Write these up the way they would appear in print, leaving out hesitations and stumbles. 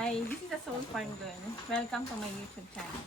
Hi, this is a Soul Farm Girl. Welcome to my YouTube channel.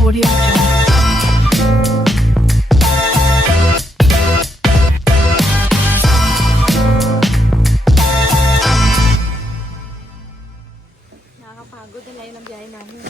Audio Jungle. Nakakapagod na layo ng biyahe namin.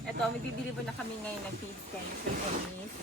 Ito, magdi-deliver na kami ngayon ng feeds kay Sir Dennis.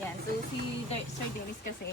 Yan, so si Sir Dennis kasi,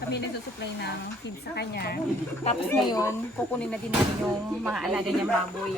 kami nagsusupply ng feeds sa kanya. Tapos ngayon, kukunin na din namin yung mga alaga niyang baboy.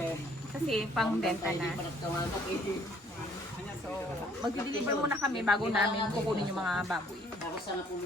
Kasi pang benta na. So, magdi-deliver muna kami bago namin kukunin yung mga baboy.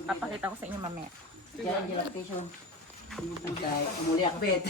Papakita ko sa inyo mamaya. Jalan di location. Umuli ako bet.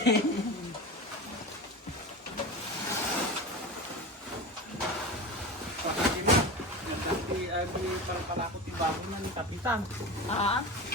Parang palakot yung bago niya ni Kapitan.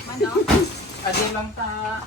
Mano? Adi lang ta.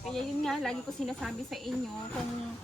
Kaya yun nga, lagi ko sinasabi sa inyo, kung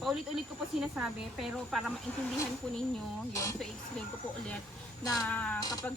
paulit-ulit ko po sinasabi, pero para maintindihan po ninyo, yun, so explain ko po ulit, na kapag,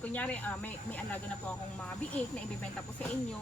kunyari, may alaga na po akong mga biik na ibibenta po sa inyo,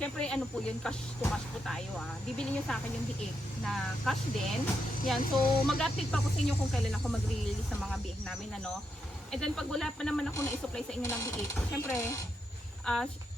syempre, ano po yun, cash to cash po tayo, bibili nyo sa akin yung biik na cash din, yan, so mag-update pa po sa inyo kung kailan ako mag-release ng mga biik namin, ano, and then pag wala pa naman ako na-supply sa inyo ng biik, syempre,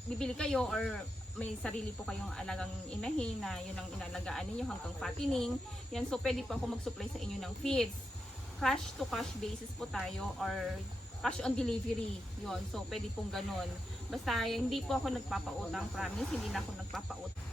bibili kayo or may sarili po kayong alagang inahin na yun ang inalagaan ninyo hanggang fattening. Yan, so pwede po ako mag-supply sa inyo ng feeds. Cash to cash basis po tayo or cash on delivery. Yun, so pwede pong ganun. Basta hindi po ako nagpapautang, promise, hindi na ako nagpapautang.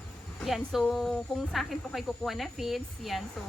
Yan, so kung sa akin po kayo kukuha na feeds, yan, so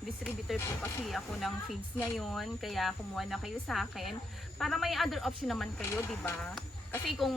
distributor po kasi ako ng feeds ngayon, kaya kumuha na kayo sa akin para may other option naman kayo, di ba? Kasi kung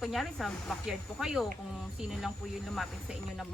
kunyari sa backyard po kayo, kung sino lang po yung lumapit sa inyo na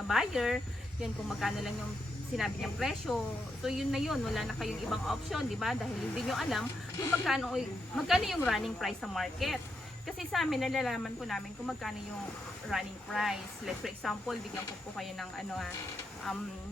buyer, yan kung magkano lang yung sinabi niyang presyo, so yun na yun, wala na kayong ibang option, di ba? Dahil hindi nyo alam kung magkano yung running price sa market. Kasi sa amin, nalalaman po namin kung magkano yung running price. Like for example, bigyan ko po kayo ng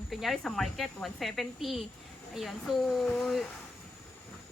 kunyari sa market, 170. Ayun, so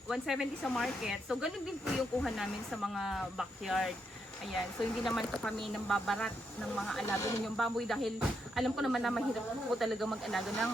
170 sa market. So, ganun din po yung kuha namin sa mga backyard. Ayan. So, hindi naman po kami nang babarat ng mga alaga ninyong baboy dahil alam ko naman na mahirap po talaga mag-alaga ng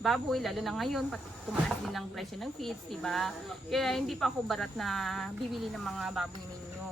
baboy, lalo na ngayon, tumaas din ang presyo ng feeds, diba? Kaya hindi pa ako barat na bibili ng mga baboy ninyo.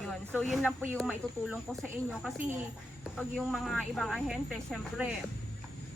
Yun. So, yun lang po yung maitutulong ko sa inyo kasi pag yung mga ibang ahente, syempre,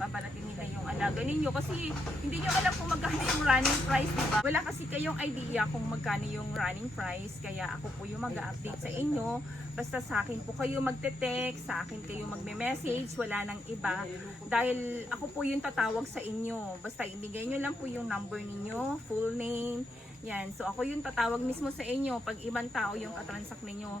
babaratin nila yung alaga ninyo kasi hindi nyo alam kung magkano yung running price, diba? Wala kasi kayong idea kung magkano yung running price, kaya ako po yung mag-update sa inyo. Basta sa akin po kayo magte-text, sa akin kayo magme-message, wala nang iba. Dahil ako po yung tatawag sa inyo. Basta ibigay nyo lang po yung number ninyo, full name, yan. So ako yung tatawag mismo sa inyo. Pag ibang tao yung katransact ninyo,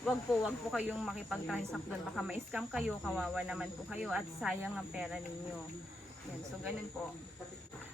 wag po kayong makipag-transact doon. Baka ma-scam kayo, kawawa naman po kayo at sayang ang pera ninyo. Yan, so ganun po.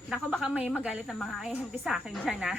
Naku, baka may magalit ng mga ahente sa akin dyan, ha.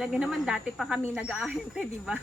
Alam niyo naman, dati pa kami nag-aahente, di ba?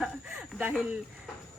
Dahil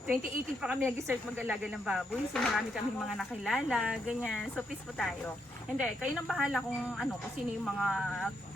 2018 pa kami nag-start mag-alaga ng baboy. So marami kaming mga nakilala, ganyan. So peace po tayo. Hindi, kayo nang bahala kung sino yung mga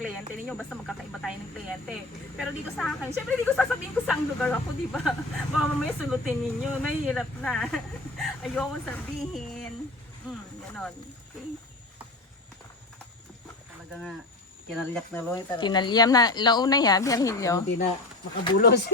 kliyente ninyo. Basta magkakaiba tayo ng kliyente. Pero dito sa akin, syempre di ko sasabihin ko saang lugar ako, di ba? Baka mamaya sulutin ninyo. Mahirap na. Ayoko sabihin. Ganon. Okay. Talaga nga kinalyak na loy pero Kinalyam na, launa yan, Virgilio. hindi na makabulos.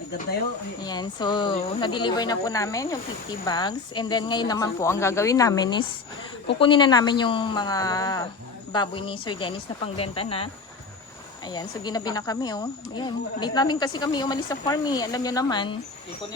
Nagkatayo. Ayan, so na-deliver na po namin yung 50 bags. And then ngayon naman po, ang gagawin namin is kukunin na namin yung mga baboy ni Sir Dennis na pangbenta na. Ayan, so ginabi na kami, oh. Ayan, late namin kasi kami umalis sa farm, eh. Alam nyo naman,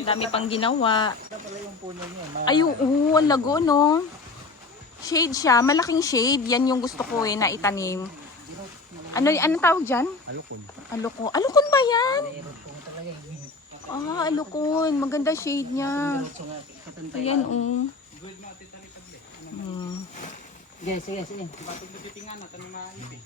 dami pang ginawa. Ito pala yung puno niya. Ay, oo, ang lago, no? Shade siya, malaking shade. Yan yung gusto ko, na itanim. Anong tawag dyan? Alukon. Alukon. Alukon ba yan? Meron po talaga eh. Alukon. Maganda shade niya. So nga katantay. Ayan, oh. Yes, yes, yes. Batog na titingan na tanong na nipi.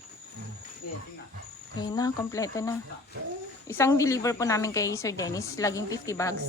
Okay na, kompleto na. Isang deliver po namin kay Sir Dennis, laging 50 bags.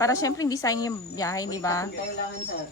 Para syempre hindi sayang yung biyahe, di ba? Tayo lang sir.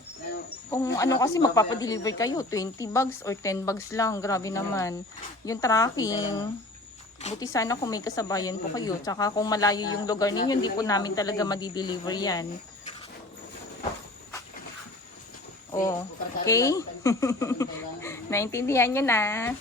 Kung kasi magpapadeliver kayo, 20 bags or 10 bags lang, grabe naman. Yung tracking, Buti sana kung may kasabayan po kayo. Tsaka kung malayo yung lugar ninyo, hindi po namin talaga madi-deliver yan. Oh, okay? Naintindihan nyo na.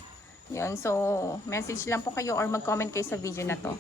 Yun, so, message lang po kayo or mag-comment kayo sa video na to.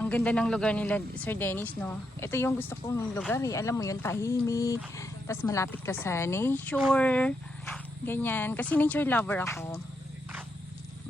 Ang ganda ng lugar nila, Sir Dennis, no? Ito yung gusto kong lugar eh. Alam mo yun, tahimik. Tapos malapit ka sa nature. Ganyan. Kasi nature lover ako.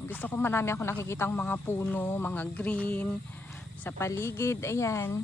Gusto ko marami ako nakikitang mga puno, mga green. Sa paligid, ayan.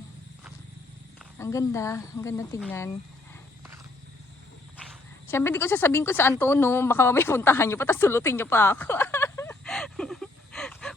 Ang ganda tingnan. Siyempre, di ko sasabihin ko saan to, no? Baka may puntahan nyo pa, tapos sulutin nyo pa ako.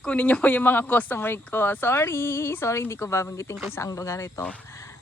Kunin nyo po yung mga customer ko. Sorry, hindi ko babanggitin kung saang lugar ito.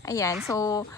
Ayan, so,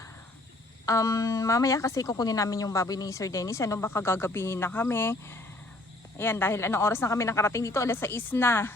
mamaya kasi kukunin namin yung baboy ni Sir Dennis. Ano, baka gagabihin na kami. Ayan, dahil anong oras na kami nakarating dito, 6:00 na.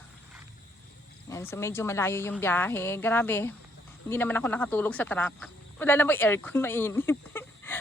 Ayan, so medyo malayo yung biyahe. Grabe, hindi naman ako nakatulog sa truck. Wala namang aircon, mainit.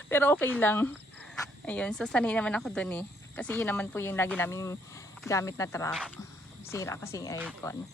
Pero okay lang. Ayun, so sanay naman ako dun eh. Kasi yun naman po yung lagi naming gamit na truck. Sira kasi yung aircon.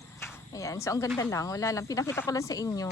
Ayan, so ang ganda lang. Wala lang, pinakita ko lang sa inyo.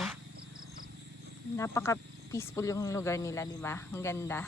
Napaka peaceful yung lugar nila, di ba? Ang ganda.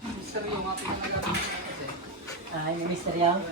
Mister yung ating nagagamit kasi. Ay, Mr. Yang.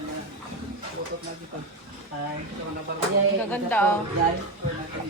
Tutot na dito. Ay. So, nabar- Ay, Gaganda, oh. Yan. so, natin.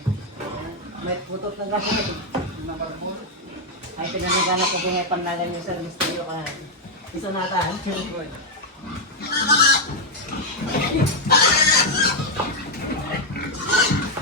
May putot ng gabi. Nabarbol. Ay, pinanagana ko kung may panlagan yung Sir Misterio ka. Isa natahan.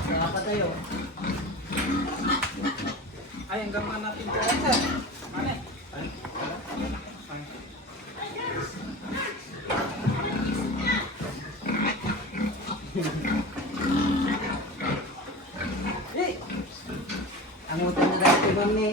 Kaya pa tayo. Ay, hanggang nga natin po. Ay, sir. Ano eh? Ay. Ay. Eh! Ang utang na dati ba ni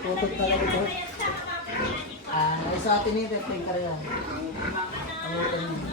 putot talaga ito. Ay, sa atin ito, yung karga. Ang utang niya.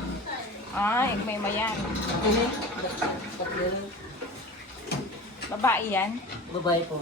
Ay, may mayan. Atin eh, patlo. Babae yan. Babae po.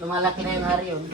Lumalaki na yung hari yun.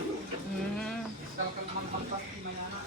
Iskal ka naman pagpasti may ano.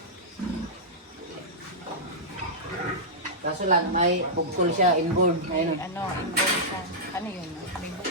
Kaso lang, may bugkol siya, inborn. Ayun. Ano, inborn siya. Ano yun? May book.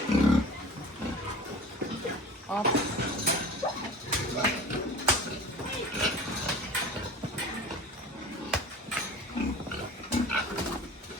Oops.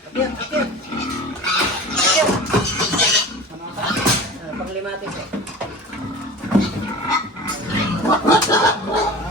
Akyat, akyat. Akyat. Panglimatis eh.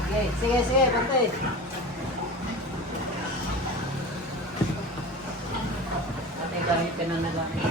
Okay, sige, sige, pantay. Atay gamit ka na nagamit.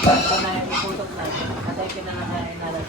Pag na iputok na, atay ka na nagamit.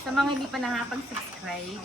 Sa mga hindi pa nakapag-subscribe,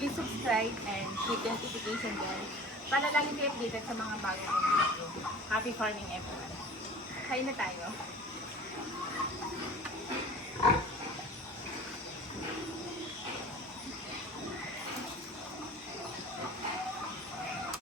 please subscribe and click the notification bell para lagi kayo updated sa mga bagong video. Happy farming everyone! Kain na tayo.